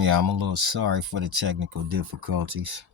Yeah, I'm a little sorry for the technical difficulties,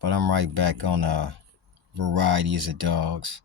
but I'm right back on varieties of dogs,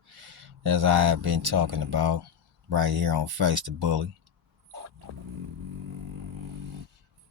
as I have been talking about right here on Face the Bully.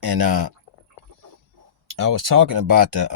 And I was talking about the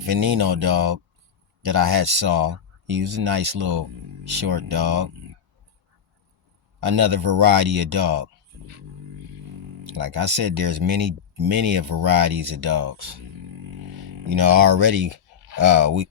Veneno dog that I had saw. He was a nice little short dog. Another variety of dog. Like I said, there's many of varieties of dogs. Already we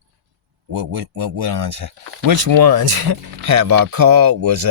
what ones which ones have I called was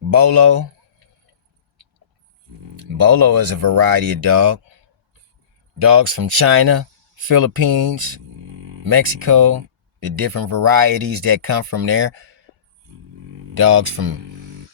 Bolo. Bolo is a variety of dog. Dogs from China, Philippines, Mexico, the different varieties that come from there. Dogs from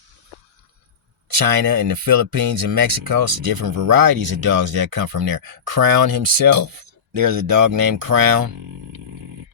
China and the Philippines and Mexico, so different varieties of dogs that come from there. Crown himself, there's a dog named Crown.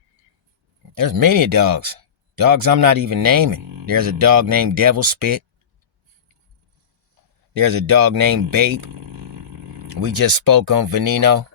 There's many dogs. Dogs I'm not even naming. There's a dog named Devil Spit. There's a dog named Bape. We just spoke on Veneno.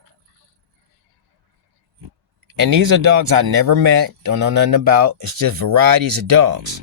And these are dogs I never met, don't know nothing about. It's just varieties of dogs.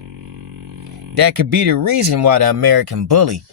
That could be the reason why the American Bully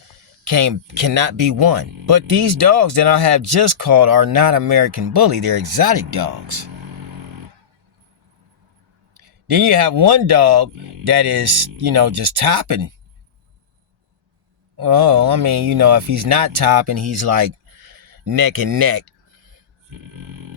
cannot be won. But these dogs that I have just called are not American Bully. They're exotic dogs. Then you have one dog that is, just topping. Oh, I mean, if he's not topping, he's like neck and neck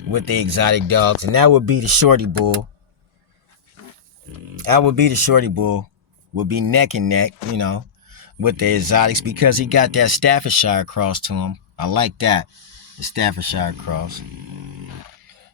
with the exotic dogs. And that would be the Shorty Bull. That would be the Shorty Bull. Would be neck and neck, with the exotics because he got that Staffordshire cross to him. I like that, the Staffordshire cross.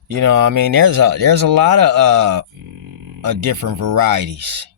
I mean, there's a lot of different varieties.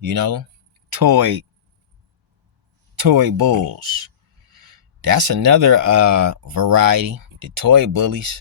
Toy bulls. That's another variety, the toy bullies,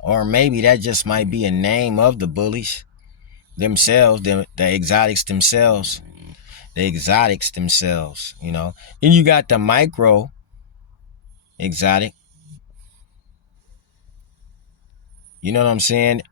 or maybe that just might be a name of the bullies themselves, the exotics themselves. The exotics themselves, Then you got the micro exotic. You know what I'm saying?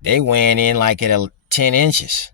They weighing in like at 10 inches.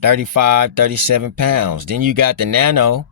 35, 37 pounds. Then you got the nano.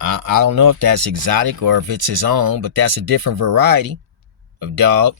I don't know if that's exotic or if it's his own, but that's a different variety of dog.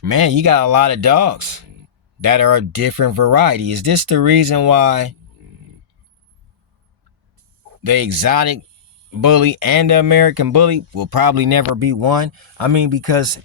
Man, you got a lot of dogs that are a different variety. Is this the reason why the exotic bully and the American bully will probably never be one? I mean, because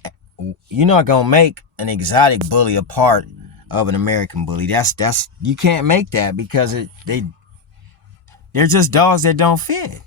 you're not gonna make an exotic bully a part of an American bully. That's you can't make that because they're just dogs that don't fit.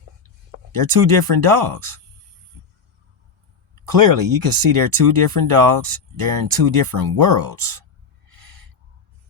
They're two different dogs. Clearly, you can see they're two different dogs. They're in two different worlds.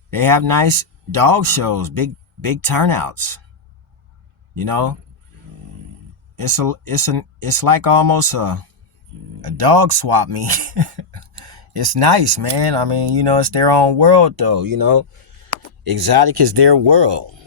They have nice dog shows, big turnouts. It's like almost a dog swap meet. It's nice, man. I mean, it's their own world though, Exotic is their world,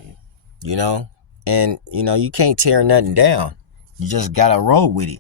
And you can't tear nothing down. You just gotta roll with it.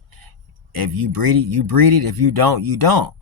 If you breed it, you breed it. If you don't, you don't.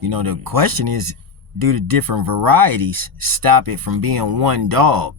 The question is, do the different varieties stop it from being one dog?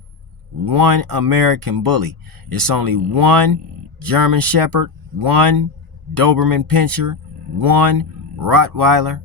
One American bully. It's only one German Shepherd, one Doberman Pinscher, one Rottweiler.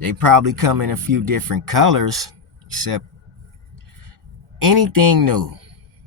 They probably come in a few different colors, except anything new.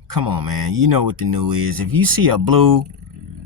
Come on, man. You know what the new is. If you see a blue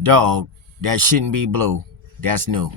dog that shouldn't be blue, that's new.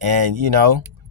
And,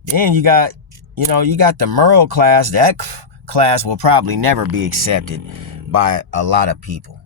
then you got the Merle class. That class will probably never be accepted by a lot of people.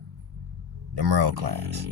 The Merle class.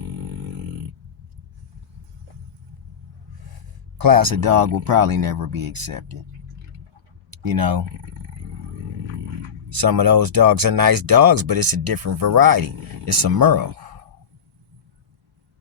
Class of dog will probably never be accepted. Some of those dogs are nice dogs, but it's a different variety. It's a Merle.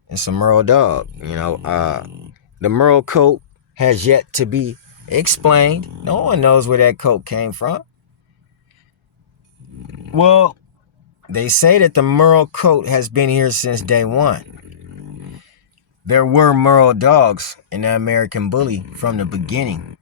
It's a Merle dog. The Merle coat has yet to be explained. No one knows where that coat came from. Well, they say that the Merle coat has been here since day one. There were Merle dogs in the American Bully from the beginning.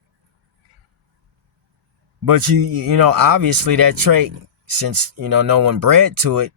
But you know, obviously that trait, since, you know, no one bred to it,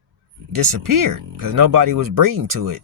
disappeared because nobody was breeding to it.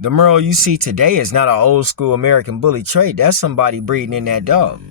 The Merle you see today is not an old school American Bully trait. That's somebody breeding in that dog.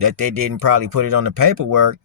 That they didn't probably put it on the paperwork.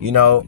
You know,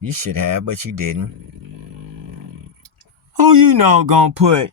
you should have, but you didn't. Who you know gonna put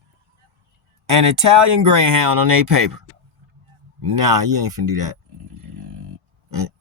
an Italian Greyhound on their paper? Nah, you ain't finna do that.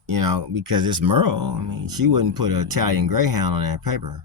You know, because it's Merle. I mean, she wouldn't put an Italian Greyhound on that paper.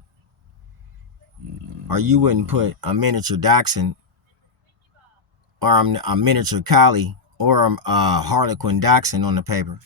Or you wouldn't put a miniature Dachshund or a miniature Collie or a Harlequin Dachshund on the paper.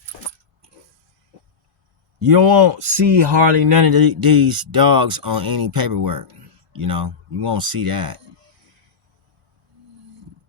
You won't see hardly none of these dogs on any paperwork. You know, you won't see that.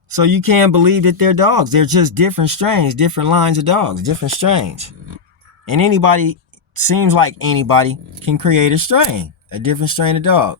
So you can't believe that they're dogs. They're just different strains, different lines of dogs, different strains. And anybody, seems like anybody, can create a different strain of dog.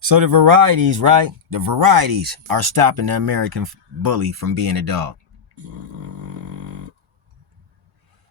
So the varieties, right? The varieties are stopping the American Bully from being a dog.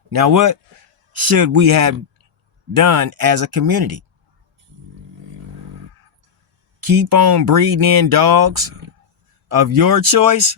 Now, what should we have done as a community? Keep on breeding in dogs of your choice?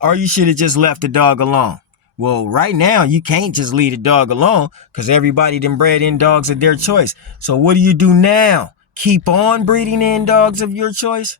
Or you should have just left the dog alone? Well, right now, you can't just leave the dog alone because everybody done bred in dogs of their choice. So what do you do now? Keep on breeding in dogs of your choice?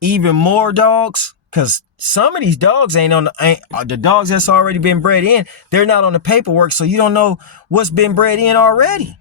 Even more dogs? Because some of these dogs ain't the dogs that's already been bred in, they're not on the paperwork, so you don't know what's been bred in already.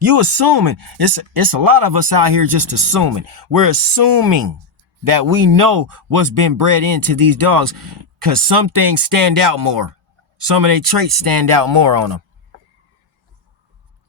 You assuming. It's a lot of us out here just assuming. We're assuming that we know what's been bred into these dogs because some things stand out more. Some of their traits stand out more on them.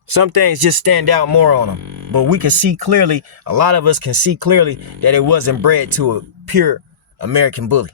Some things just stand out more on them. But we can see clearly, a lot of us can see clearly that it wasn't bred to a pure American Bully.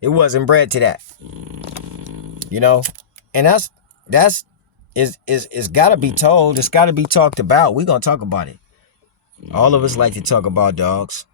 It wasn't bred to that. You know? And it's gotta be told, it's gotta be talked about. We're gonna talk about it. All of us like to talk about dogs.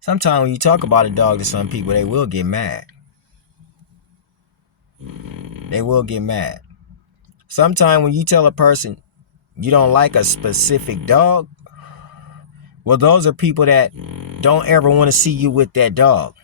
Sometimes when you talk about a dog to some people, they will get mad. They will get mad. Sometimes when you tell a person you don't like a specific dog, well, those are people that don't ever want to see you with that dog.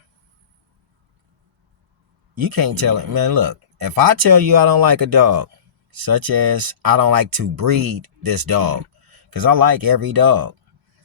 You can't tell it, man, look, if I tell you I don't like a dog, such as I don't like to breed this dog, because I like every dog.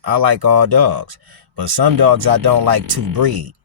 I like all dogs. But some dogs I don't like to breed.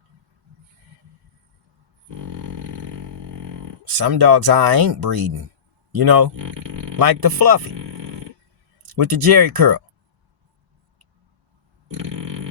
Some dogs I ain't breeding. You know? Like the Fluffy. With the Jerry curl.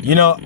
You know?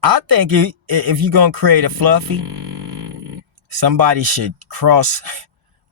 I think if you're going to create a Fluffy, somebody should cross...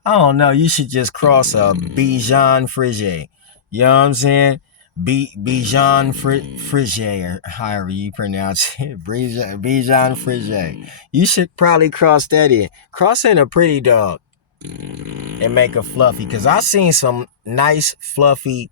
I don't know. You should just cross a Bichon Frise. You know what I'm saying? Bichon Frise, or however you pronounce it. Bichon Frise. You should probably cross that in. Cross in a pretty dog and make a Fluffy. Because I've seen some nice fluffy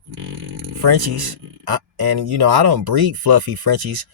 Frenchies. And, you know, I don't breed fluffy Frenchies.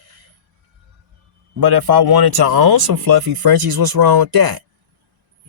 But if I wanted to own some fluffy Frenchies, what's wrong with that?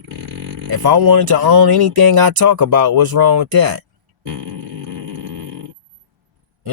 If I wanted to own anything I talk about, what's wrong with that? You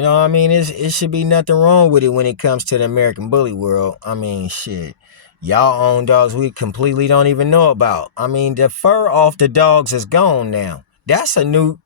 know what I mean? It should be nothing wrong with it when it comes to the American Bully world. I mean, shit. Y'all own dogs we completely don't even know about. I mean, the fur off the dogs is gone now. That's a new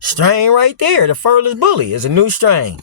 strain right there. The furless bully is a new strain.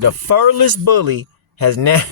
The furless bully has now...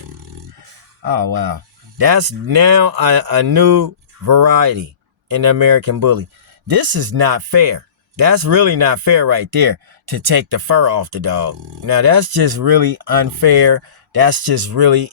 Oh, wow. That's now a new variety in the American Bully. This is not fair. That's really not fair right there, to take the fur off the dog. Now, that's just really unfair. That's just really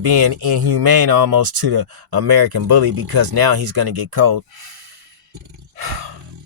being inhumane almost to the American Bully, because now he's going to get cold.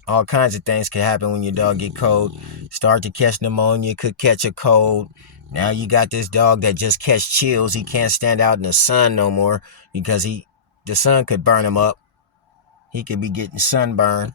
All kinds of things can happen when your dog get cold. Start to catch pneumonia, could catch a cold. Now you got this dog that just catch chills. He can't stand out in the sun no more because the sun could burn him up. He could be getting sunburned.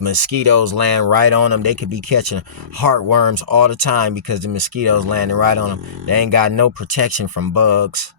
Mosquitoes land right on them. They could be catching heartworms all the time because the mosquitoes landing right on them. They ain't got no protection from bugs.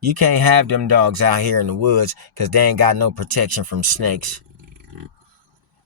You can't have them dogs out here in the woods because they ain't got no protection from snakes.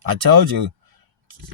I told you,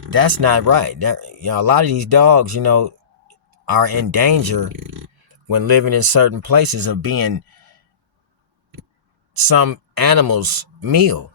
that's not right. A lot of these dogs, are in danger when living in certain places of being some animal's meal.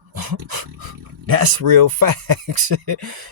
That's real facts.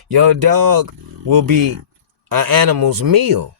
Your dog will be an animal's meal.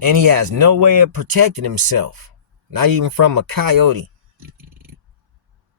And he has no way of protecting himself. Not even from a coyote.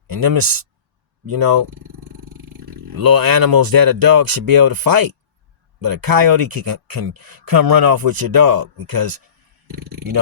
And them is, little animals that a dog should be able to fight. But a coyote can come run off with your dog because,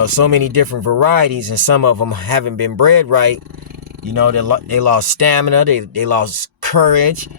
so many different varieties and some of them haven't been bred right. They lost stamina. They lost courage.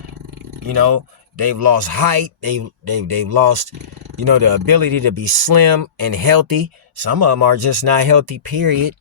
They've lost height. They've lost, the ability to be slim and healthy. Some of them are just not healthy, period.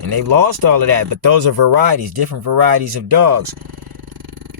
And they've lost all of that. But those are varieties, different varieties of dogs.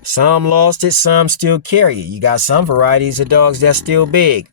Some lost it, some still carry it. You got some varieties of dogs that's still big.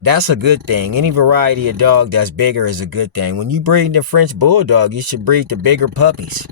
That's a good thing. Any variety of dog that's bigger is a good thing. When you breed the French Bulldog, you should breed the bigger puppies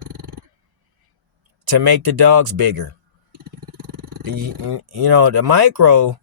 to make the dogs bigger. The micro,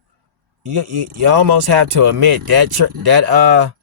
you almost have to admit that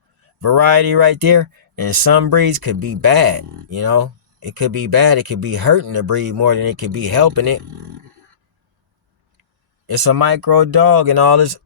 variety right there, and some breeds could be bad. It could be bad. It could be hurting the breed more than it could be helping it. It's a micro dog, and all this,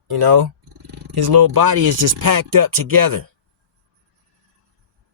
his little body is just packed up together.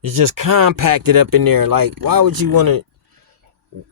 It's just compacted up in there. Like, why would you want to?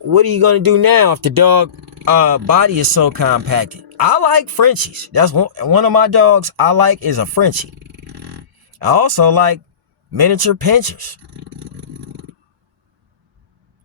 What are you going to do now if the dog body is so compacted? I like Frenchies. That's one of my dogs I like is a Frenchie. I also like miniature pinchers.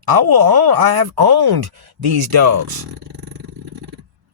I have owned these dogs.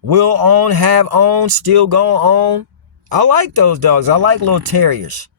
Will own, have owned, still gonna own. I like those dogs. I like little terriers.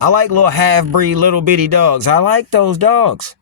I like little half-breed, little bitty dogs. I like those dogs.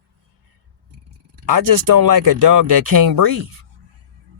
I just don't like a dog that can't breathe.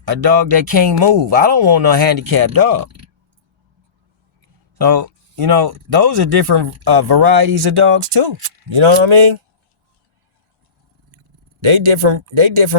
A dog that can't move. I don't want no handicapped dog. So, those are different varieties of dogs too. You know what I mean? They different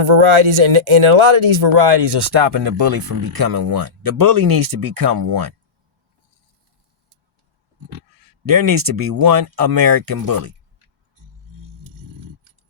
varieties, and a lot of these varieties are stopping the bully from becoming one. The bully needs to become one. There needs to be one American bully.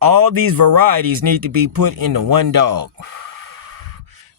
All these varieties need to be put into one dog.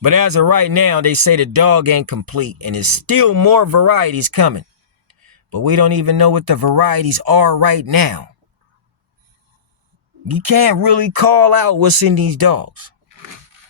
But as of right now, they say the dog ain't complete, and there's still more varieties coming. But we don't even know what the varieties are right now. You can't really call out what's in these dogs.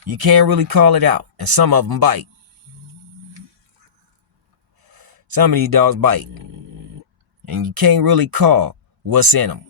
You can't really call it out. And some of them bite. Some of these dogs bite. And you can't really call what's in them.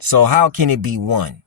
So how can it be one?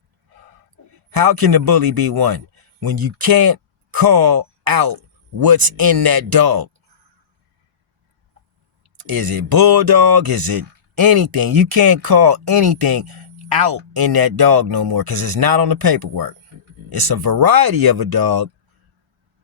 How can the bully be one when you can't call out what's in that dog? Is it bulldog? Is it anything? You can't call anything out in that dog no more because it's not on the paperwork. It's a variety of a dog,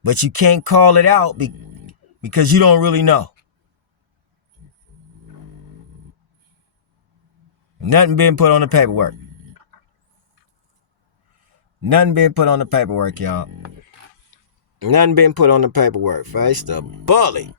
but you can't call it out because you don't really know. Nothing been put on the paperwork. Nothing been put on the paperwork, y'all. Nothing been put on the paperwork. Face the bully.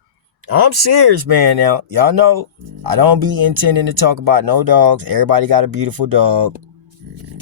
I'm serious, man. Now, y'all know I don't be intending to talk about no dogs. Everybody got a beautiful dog.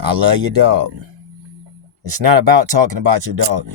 I love your dog. It's not about talking about your dog.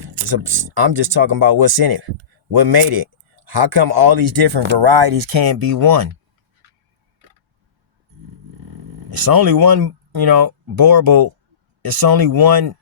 I'm just talking about what's in it. What made it? How come all these different varieties can't be one? It's only one, Borbal. It's only one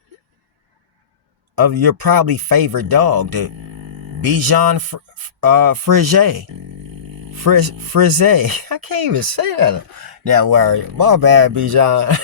of your probably favorite dog, the Bichon Frise. Frise. I can't even say that word. My bad, Bichon.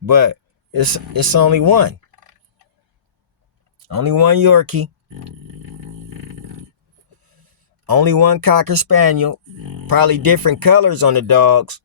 But It's only one. Only one Yorkie. Only one Cocker Spaniel. Probably different colors on the dogs,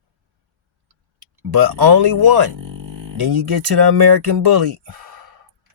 but only one. Then you get to the American Bully.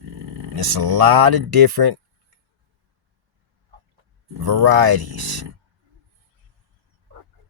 It's a lot of different varieties,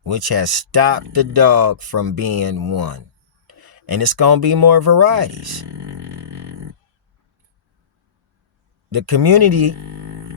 which has stopped the dog from being one. And it's going to be more varieties. The community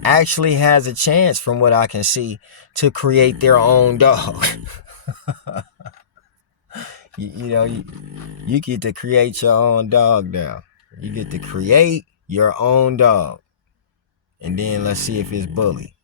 actually has a chance, from what I can see, to create their own dog. You get to create your own dog now. You get to create your own dog. And then let's see if it's bully.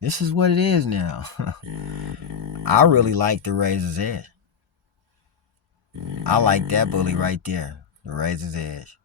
This is what it is now. I really like the Razor's Edge. I like that bully right there, the Razor's Edge.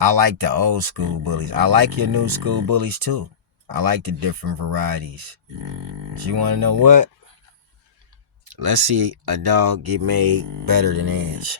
I like the old school bullies. I like your new school bullies too. I like the different varieties. But you want to know what? Let's see a dog get made better than Edge.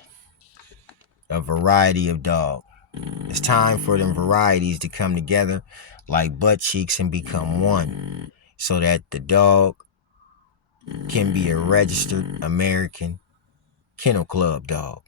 A variety of dog. It's time for them varieties to come together like butt cheeks and become one, so that the dog can be a registered American Kennel Club dog.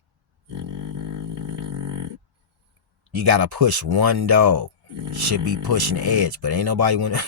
You gotta push one dog. Should be pushing Edge, but ain't nobody wanna.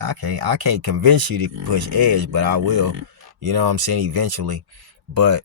I can't convince you to push Edge, but I will. You know what I'm saying? Eventually, but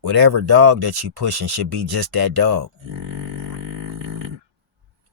whatever dog that you pushing should be just that dog.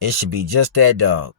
It should be just that dog.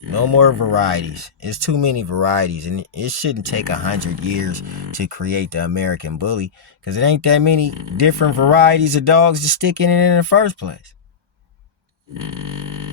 No more varieties. It's too many varieties, and it shouldn't take 100 years to create the American Bully, because it ain't that many different varieties of dogs to stick in it in the first place.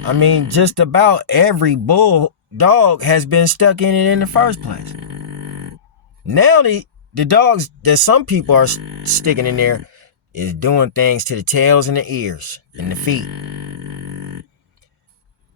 I mean, just about every bull dog has been stuck in it in the first place. Now the dogs that some people are sticking in there is doing things to the tails and the ears and the feet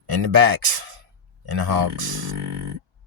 and the backs and the hocks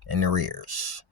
and the rears.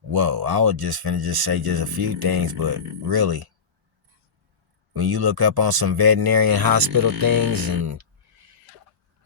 Whoa, I was just finna say just a few things, but really, when you look up on some veterinarian hospital things and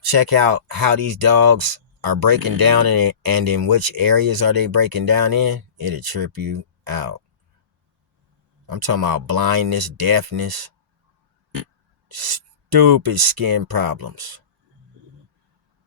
check out how these dogs are breaking down in it, and in which areas are they breaking down in, it'll trip you out. I'm talking about blindness, deafness, stupid skin problems.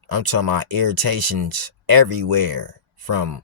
I'm talking about irritations everywhere, from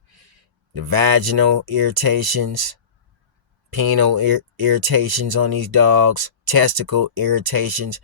the vaginal irritations, penile irritations on these dogs, testicle irritations,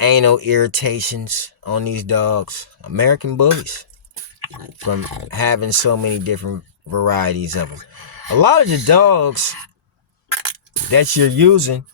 anal irritations on these dogs. American Bullies, from having so many different varieties of them. A lot of the dogs that you're using,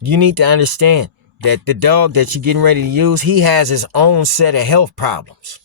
you need to understand that the dog that you're getting ready to use, he has his own set of health problems.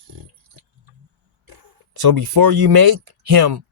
So before you make him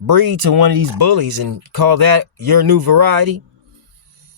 breed to one of these bullies and call that your new variety,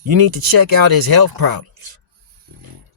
you need to check out his health problems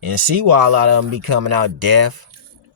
and see why a lot of them be coming out deaf,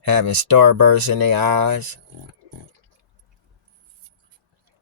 having starbursts in their eyes,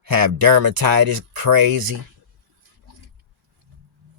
have dermatitis crazy,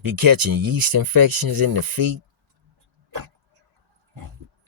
be catching yeast infections in the feet,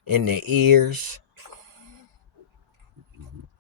in the ears,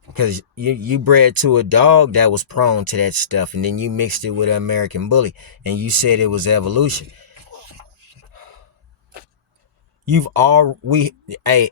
because you bred to a dog that was prone to that stuff, and then you mixed it with an American Bully, and you said it was evolution.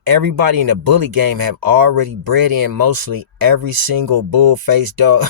Everybody in the bully game have already bred in mostly every single bull-faced dog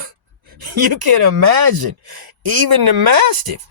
you can imagine. Even the Mastiff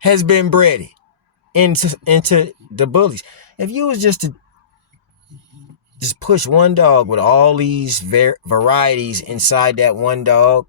has been bred into the bullies. If you was just to just push one dog with all these varieties inside that one dog,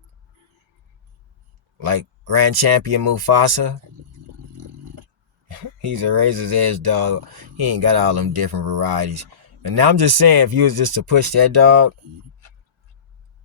like Grand Champion Mufasa, he's a Razor's Edge dog. He ain't got all them different varieties. And now I'm just saying, if you was just to push that dog,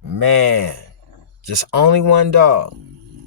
man, just only one dog.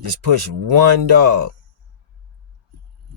Just push one dog.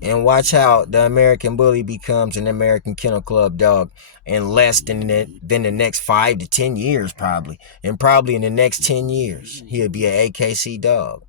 And watch how the American Bully becomes an American Kennel Club dog in less than the next 5 to 10 years, probably. And probably in the next 10 years, he'll be an AKC dog.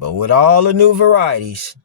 But with all the new varieties,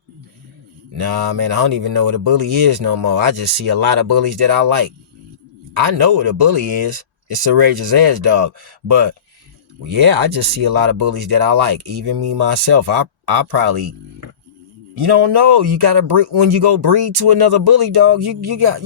nah, man, I don't even know what a bully is no more. I just see a lot of bullies that I like. I know what a bully is. It's a Razor's Edge dog. But yeah, I just see a lot of bullies that I like. Even me myself, I probably, you don't know. You gotta breed when you go breed to another bully dog. You got.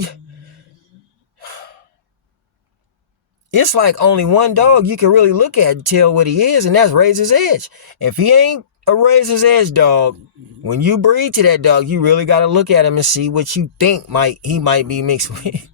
It's like only one dog you can really look at and tell what he is, and that's Razor's Edge. If he ain't a Razor's Edge dog, when you breed to that dog, you really got to look at him and see what you think he might be mixed with.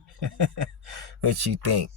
What you think.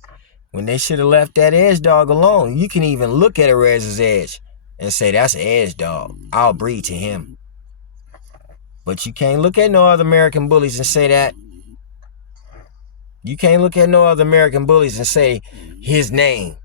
When they should have left that Edge dog alone. You can even look at a Razor's Edge and say, that's an Edge dog. I'll breed to him. But you can't look at no other American bullies and say that. You can't look at no other American bullies and say his name.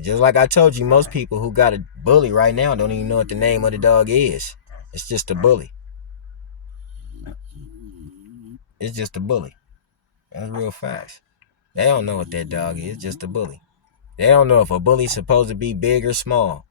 Just like I told you, most people who got a bully right now don't even know what the name of the dog is. It's just a bully. It's just a bully. That's real facts. They don't know what that dog is. It's just a bully. They don't know if a bully's supposed to be big or small.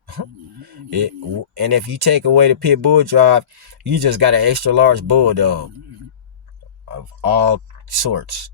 And if you take away the pit bull drive, you just got an extra large bulldog of all sorts.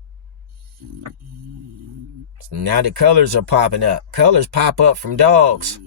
So now the colors are popping up. Colors pop up from dogs.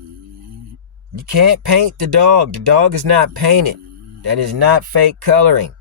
You can't paint the dog. The dog is not painted. That is not fake coloring.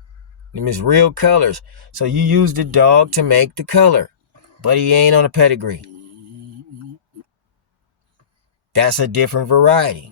Them is real colors. So you use the dog to make the color. But he ain't on a pedigree. That's a different variety.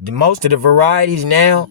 Most of the varieties now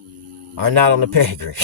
are not on the pedigree.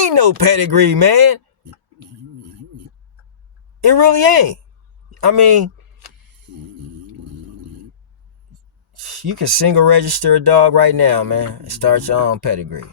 Ain't no pedigree, man. It really ain't. I mean, you can single register a dog right now, man, and start your own pedigree.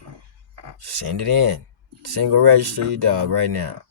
Send it in. Single register your dog right now.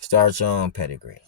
Start your own pedigree.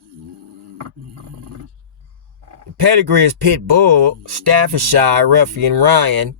The pedigree is Pit Bull, Staffordshire, Ruffian Ryan,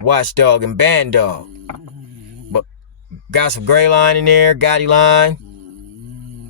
Watchdog, and Bandog. But got some gray line in there, Gotti line,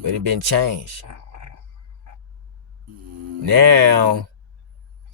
but it been changed. Now,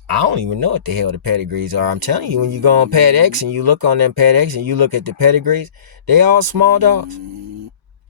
I don't even know what the hell the pedigrees are. I'm telling you, when you go on PedX and you look on them PedX and you look at the pedigrees, they all small dogs.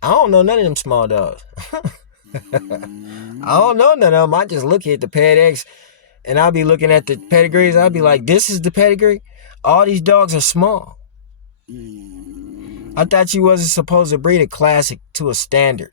I don't know none of them small dogs. I don't know none of them. I just look at the PedX and I'll be looking at the pedigrees. I'll be like, this is the pedigree? All these dogs are small. I thought you wasn't supposed to breed a classic to a standard,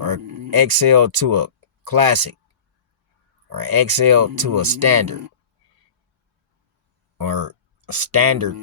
or XL to a classic, or XL to a standard, or a standard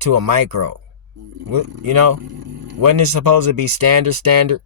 to a micro. You know, wasn't it supposed to be standard, XL,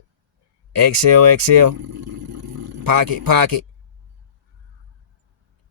pocket?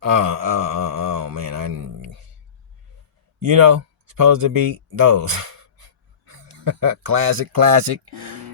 Oh man, supposed to be those. classic.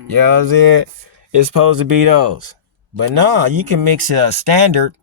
You know what I'm saying? It's supposed to be those. But no, you can mix a standard.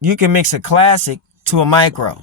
You can mix a classic to a micro.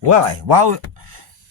Why?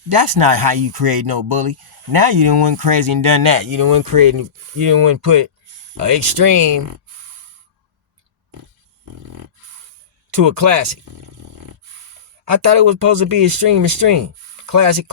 That's not how you create no bully. Now you done went crazy and done that. You done went put an extreme to a classic. I thought it was supposed to be extreme. Classic.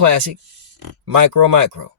Micro.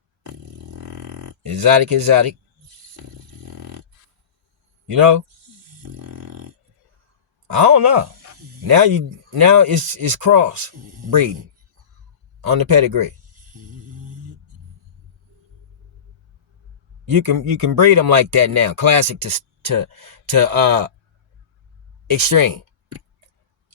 Exotic. You know? I don't know. Now it's cross breeding on the pedigree. You can breed them like that now. Classic to extreme.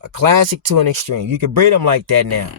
A classic to an extreme. You can breed them like that now.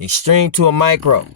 Extreme to a micro.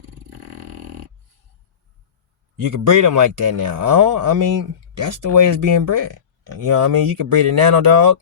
You can breed them like that now. Oh, I mean, that's the way it's being bred. You know what I mean? You can breed a nano dog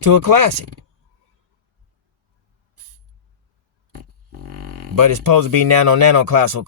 to a classic. But it's supposed to be nano classic.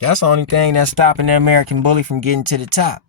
That's the only thing that's stopping the American bully from getting to the top,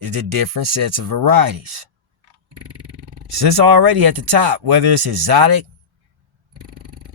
is the different sets of varieties. So it's already at the top, whether it's exotic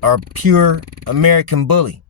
or pure American bully.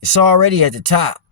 It's already at the top.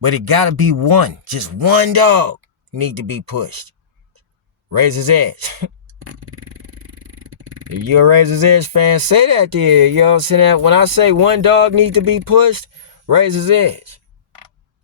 But it gotta be one. Just one dog need to be pushed. Razor's Edge. If you're a Razor's Edge fan, say that there. You know what I'm saying? When I say one dog need to be pushed, Razor's Edge.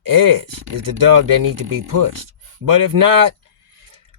Edge is the dog that need to be pushed. But if not,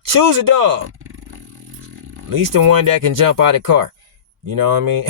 choose a dog. At least the one that can jump out of the car. You know what I mean?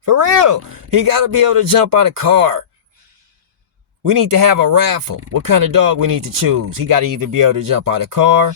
For real. He got to be able to jump out of the car. We need to have a raffle. What kind of dog we need to choose? He got to either be able to jump out of the car.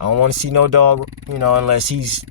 I don't want to see no dog, unless he's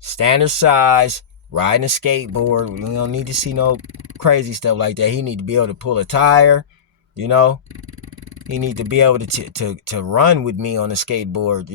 standard size, riding a skateboard. We don't need to see no crazy stuff like that. He need to be able to pull a tire, He need to be able to run with me on a skateboard,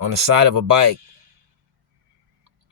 on the side of a bike.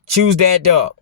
Choose that dog.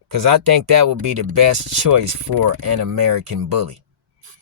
Because I think that would be the best choice for an American bully.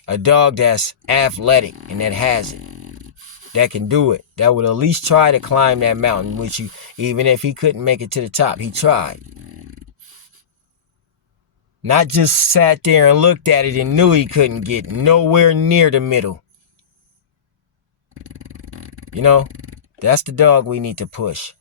A dog that's athletic and that has it. That can do it. That would at least try to climb that mountain with you. Even if he couldn't make it to the top, he tried. Not just sat there and looked at it and knew he couldn't get nowhere near the middle. That's the dog we need to push.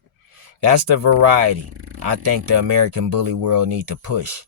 That's the variety I think the American bully world need to push.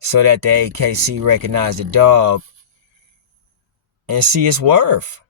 So that the AKC recognize the dog and see its worth.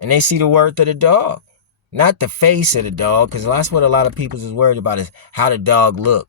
And they see the worth of the dog. Not the face of the dog, because that's what a lot of people is worried about, is how the dog look.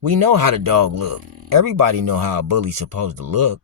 We know how the dog look. Everybody know how a bully's supposed to look.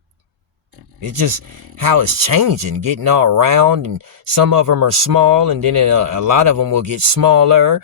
It's just how it's changing, getting all round, and some of them are small, and then a lot of them will get smaller.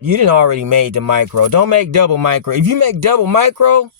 You done already made the micro. Don't make double micro. If you make double micro,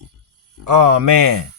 oh man.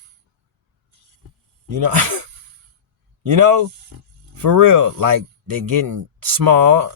For real, like they're getting small,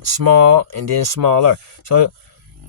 and then smaller. So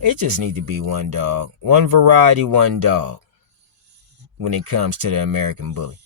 it just need to be one dog. One variety, one dog when it comes to the American bully.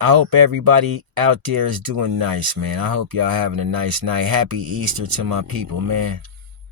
I hope everybody out there is doing nice, man. I hope y'all having a nice night. Happy Easter to my people, man.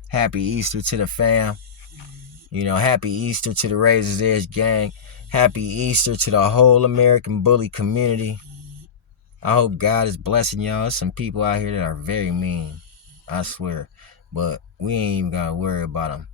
Happy Easter to the fam. Happy Easter to the Razor's Edge gang. Happy Easter to the whole American bully community. I hope God is blessing y'all. There's some people out here that are very mean. I swear. But we ain't even got to worry about them.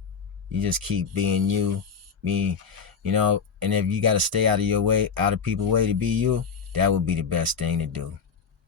You just keep being you, me, and if you got to stay out of people's way to be you, that would be the best thing to do.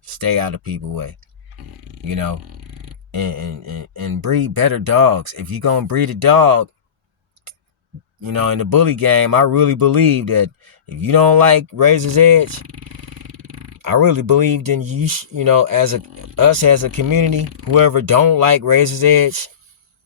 Stay out of people's way, and breed better dogs. If you're going to breed a dog, in the bully game, I really believe that if you don't like Razor's Edge, I really believed in you, us as a community, whoever don't like Razor's Edge,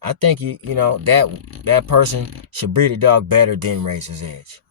I think that person should breed a dog better than Razor's Edge.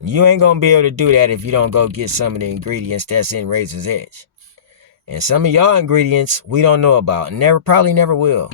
You ain't gonna be able to do that if you don't go get some of the ingredients that's in Razor's Edge. And some of y'all ingredients we don't know about, and probably never will.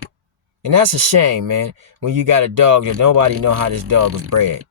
And that's a shame, man, when you got a dog that nobody know how this dog was bred.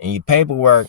And your paperwork,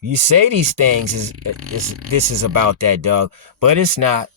you say these things this is about that dog, but it's not.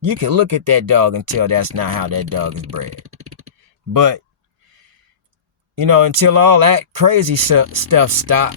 You can look at that dog and tell that's not how that dog is bred. But, until all that crazy stuff stop,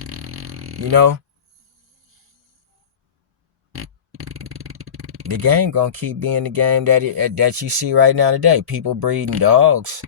the game gonna keep being the game that you see right now today. People breeding dogs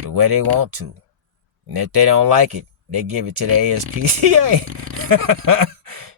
the way they want to. And if they don't like it, they give it to the ASPCA.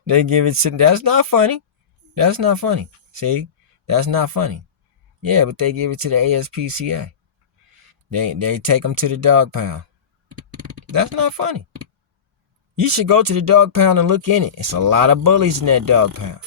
They give it to... That's not funny. That's not funny. See? That's not funny. Yeah, but they give it to the ASPCA. They take them to the dog pound. That's not funny. You should go to the dog pound and look in it. It's a lot of bullies in that dog pound.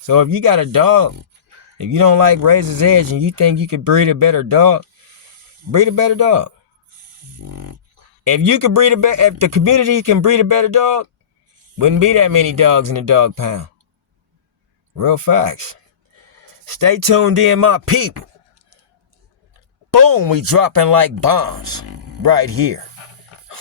So if you got a dog, if you don't like Razor's Edge and you think you could breed a better dog, breed a better dog. If the community can breed a better dog, wouldn't be that many dogs in the dog pound. Real facts. Stay tuned in, my people. Boom, we dropping like bombs right here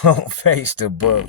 on Facebook.